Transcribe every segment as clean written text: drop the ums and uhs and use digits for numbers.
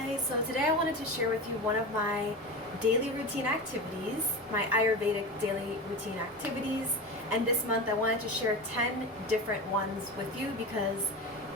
Hi, so today I wanted to share with you one of my daily routine activities, my Ayurvedic daily routine activities. And this month I wanted to share 10 different ones with you because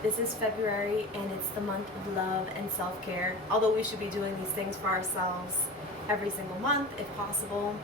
this is February and it's the month of love and self-care. Although we should be doing these things for ourselves every single month if possible.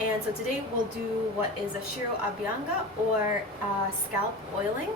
And so today we'll do what is a Shiro Abhyanga or scalp oiling.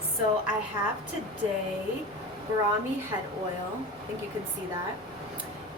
So I have today Brahmi head oil. I think you can see that.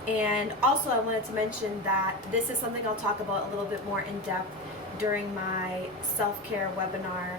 And also I wanted to mention that this is something I'll talk about a little bit more in depth during my self-care webinar,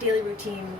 daily routine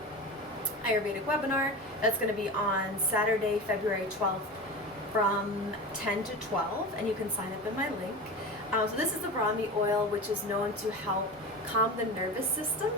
Ayurvedic webinar. That's going to be on Saturday, February 12th from 10 to 12, and you can sign up in my link. So this is the Brahmi oil, which is known to help calm the nervous system.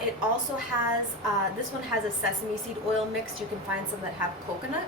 It also has, this one has a sesame seed oil mix. You can find some that have coconut.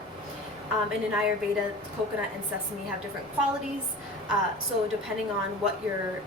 And in Ayurveda, coconut and sesame have different qualities. So depending on what your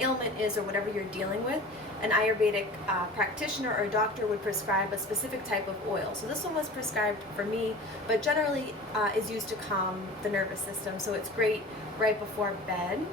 ailment is or whatever you're dealing with, an Ayurvedic practitioner or doctor would prescribe a specific type of oil. So this one was prescribed for me, but generally is used to calm the nervous system. So it's great right before bed.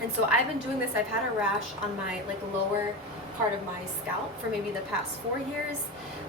And so I've been doing this. I've had a rash on my lower part of my scalp for maybe the past 4 years.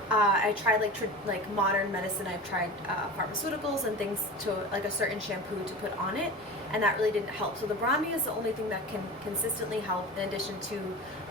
I tried like modern medicine. I've tried pharmaceuticals and things to like a certain shampoo to put on it, and that really didn't help. So the Brahmi is the only thing that can consistently help, in addition to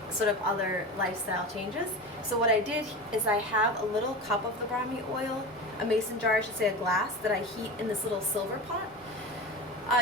sort of other lifestyle changes. So what I did is I have a little cup of the Brahmi oil, a mason jar, I should say a glass, that I heat in this little silver pot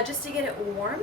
just to get it warm.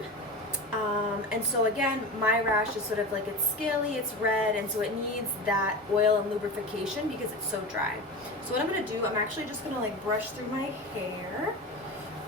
And so again, my rash is sort of like, it's scaly, it's red, and so it needs that oil and lubrification because it's so dry. So what I'm going to do, I'm actually just going to like brush through my hair,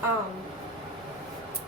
go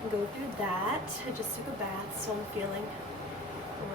through that. I just took a bath, so I'm feeling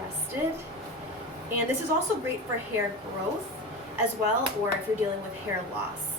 rested. And this is also great for hair growth as well, or if you're dealing with hair loss.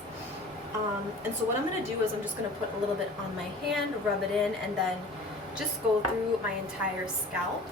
And so what I'm going to do is I'm just going to put a little bit on my hand, rub it in, and then just go through my entire scalp,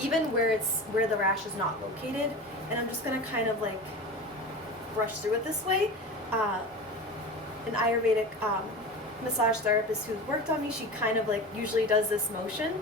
even where the rash is not located, and I'm just gonna kind of like brush through it this way. An Ayurvedic massage therapist who's worked on me, she kind of like usually does this motion.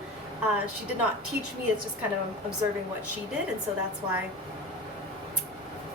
She did not teach me, it's just kind of observing what she did, and so that's why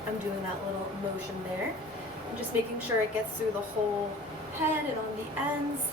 I'm doing that little motion there. I'm just making sure it gets through the whole head and on the ends.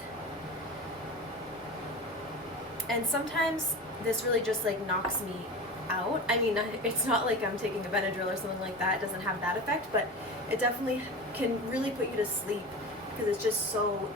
And sometimes this really just like knocks me out. I mean, it's not like I'm taking a Benadryl or something like that. It doesn't have that effect, but it definitely can really put you to sleep because it's just so,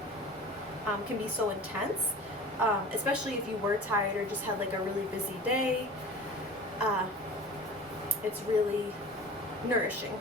can be so intense, especially if you were tired or just had like a really busy day. It's really nourishing.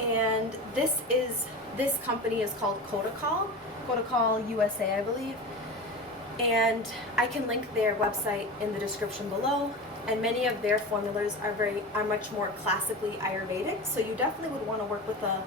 And this company is called Kotakal USA, I believe. And I can link their website in the description below, and many of their formulas are much more classically Ayurvedic, so you definitely would want to work with a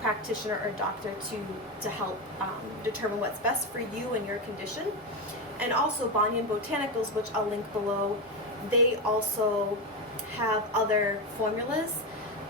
practitioner or doctor to help determine what's best for you and your condition. And also Banyan Botanicals, which I'll link below, they also have other formulas,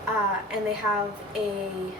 and they have a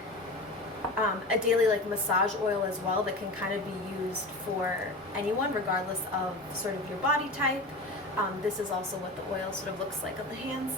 daily like massage oil as well that can kind of be used for anyone regardless of sort of your body type. This is also what the oil sort of looks like on the hands.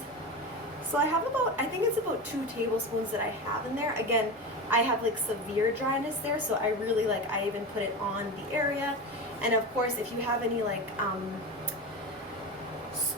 So I have I think it's about 2 tablespoons that I have in there. Again, I have like severe dryness there, so I really I even put it on the area. And of course, if you have any like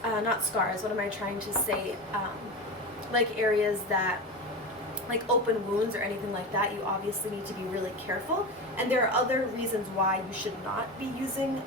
not scars, what am I trying to say, like areas that like open wounds or anything like that, you obviously need to be really careful. And there are other reasons why you should not be using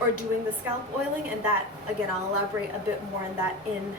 or doing the scalp oiling, and that again I'll elaborate a bit more on that in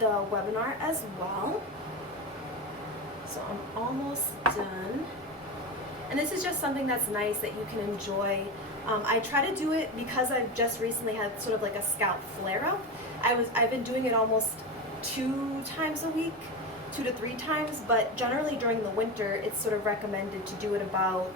the webinar as well. So I'm almost done, and this is just something that's nice that you can enjoy. I try to do it because I've just recently had sort of like a scalp flare-up. I've been doing it almost 2 times a week, 2 to 3 times, but generally during the winter it's sort of recommended to do it about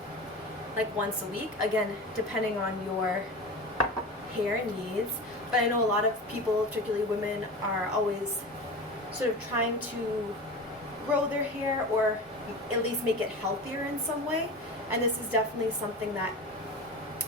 like once a week, again depending on your hair needs. But I know a lot of people, particularly women, are always sort of trying to grow their hair or at least make it healthier in some way. And this is definitely something that,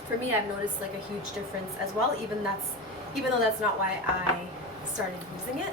for me, I've noticed like a huge difference as well, even though that's not why I started using it.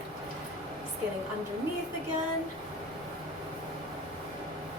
Just getting underneath again.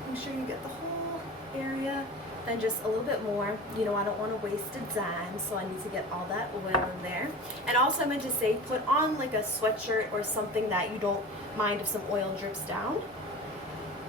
Make sure you get the whole area. Then just a little bit more. You know, I don't want to waste a dime, so I need to get all that oil in there. And also I meant to say, put on like a sweatshirt or something that you don't mind if some oil drips down.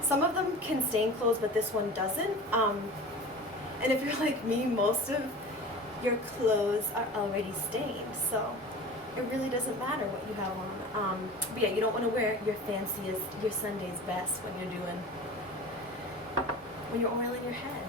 Some of them can stain clothes, but this one doesn't. And if you're like me, most of your clothes are already stained, so it really doesn't matter what you have on. But yeah, you don't want to wear your fanciest, your Sunday's best when you're oiling your head.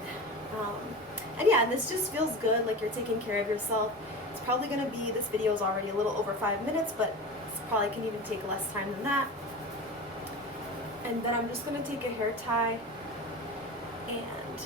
And yeah, this just feels good, like you're taking care of yourself. It's probably going to be, this video is already a little over 5 minutes, but it's probably can even take less time than that. And then I'm just going to take a hair tie and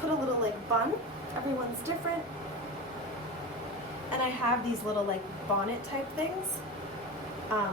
put a little like bun. Everyone's different. And I have these little like bonnet type things.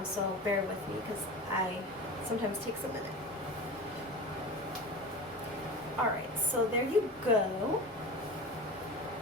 So bear with me because I sometimes takes a minute. Alright, so there you go.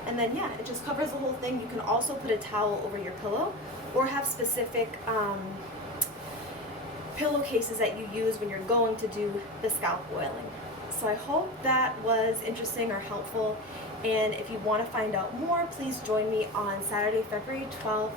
And then yeah, it just covers the whole thing. You can also put a towel over your pillow or have specific pillowcases that you use when you're going to do the scalp oiling. So I hope that was interesting or helpful. And if you want to find out more, please join me on Saturday, February 12th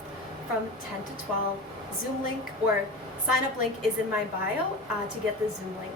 from 10 to 12. Zoom link or sign up link is in my bio to get the Zoom link.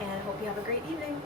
And I hope you have a great evening.